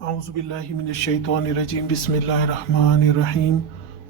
अऊज़ुबिल्लाहि मिनश्शैतानिर्रजीम बिस्मिल्लाहिर्रहमानिर्रहीम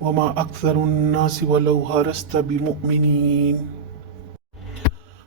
वमा अक्सरुन्नासि वलौ हरस्त बिमुमिनीन।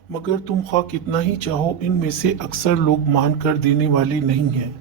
मगर तुम ख्वाह कितना ही चाहो, इनमें से अक्सर लोग मान कर देने वाले नहीं हैं।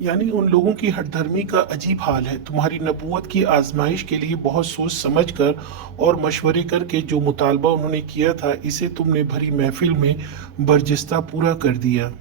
यानी उन लोगों की हठधर्मी का अजीब हाल है। तुम्हारी नबूवत की आजमाइश के लिए बहुत सोच समझ कर और मशवरे करके जो मुतालबा उन्होंने किया था, इसे तुमने भरी महफिल में बर्जस्ता पूरा कर दिया।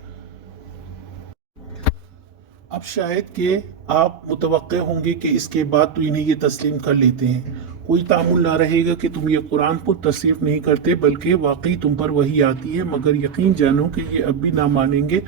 अब शायद कि आप मुतवक्के होंगे कि इसके बाद तो इन्हें ये तस्लीम कर लेते हैं। कोई तामुल ना रहेगा कि तुम ये कुरान को तस्लीफ नहीं करते, बल्कि वाकई तुम पर वही आती है। मगर यकीन जानो कि ये अब भी ना मानेंगे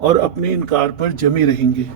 और अपने इनकार पर जमे रहेंगे।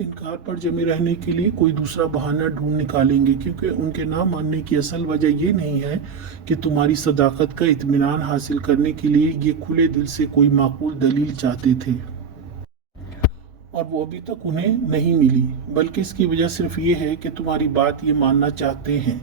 इनकार पर जमे रहने के लिए कोई दूसरा बहाना ढूंढ निकालेंगे, क्योंकि उनके ना मानने की असल वजह ये नहीं है कि तुम्हारी सदाकत का इत्मीनान हासिल करने के लिए ये खुले दिल से कोई माकूल दलील चाहते थे और वो अभी तक उन्हें नहीं मिली, बल्कि इसकी वजह सिर्फ ये है कि तुम्हारी बात ये मानना चाहते हैं।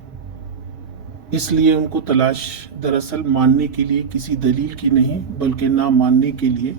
इसलिए उनको तलाश दरअसल मानने के लिए किसी दलील की नहीं, बल्कि ना मानने के लिए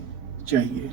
चाहिए।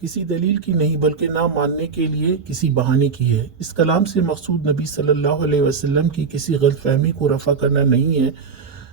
किसी दलील की नहीं, बल्कि ना मानने के लिए किसी बहाने की है। इस कलाम से मकसूद नबी सल्लल्लाहु अलैहि वसल्लम की किसी गलतफहमी को रफ़ा करना नहीं है,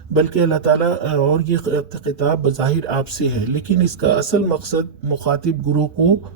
बल्कि अल्लाह ताला और ये खिताब बज़ाहिर आपसे है, लेकिन इसका असल मकसद मुखातिब गुरोह को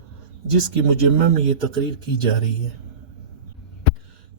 जिसकी मुजम्मा में ये तकरीर की जा रही है।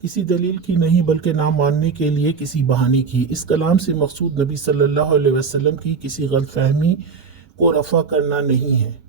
किसी दलील की नहीं, बल्कि ना मानने के लिए किसी बहाने की। इस कलाम से मकसूद नबी सल्लल्लाहु अलैहि वसल्लम की किसी गलतफहमी को रफ़ा करना नहीं है।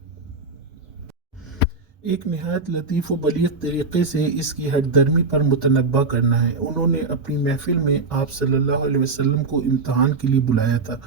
एक नहायत लतीफ़ व बलीग़ तरीक़े से इसकी हठधर्मी पर मुतनब्बा करना है। उन्होंने अपनी महफिल में आप सल्लल्लाहु अलैहि वसल्लम को इम्तहान के लिए बुलाया था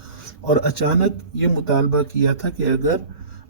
और अचानक ये मुतालबा किया था कि अगर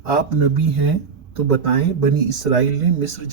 आप नबी हैं तो बताएं, बनी इसराइल के मिस्र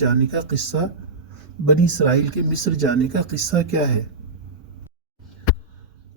जाने का किस्सा क्या है।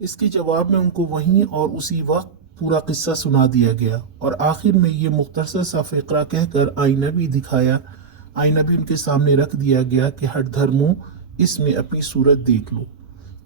इसके जवाब में उनको वहीं और उसी वक्त पूरा किस्सा सुना दिया गया और आखिर में ये मुख्तसर सा फ़िक्रा कहकर आईना भी उनके सामने रख दिया गया कि हठ धर्मों, इसमें अपनी सूरत देख लो,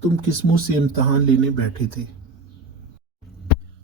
तुम किस मुंह से इम्तहान लेने बैठे थे।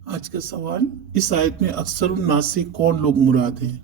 आज का सवाल, इस आयत में अक्सर उन्नास से कौन लोग मुराद हैं?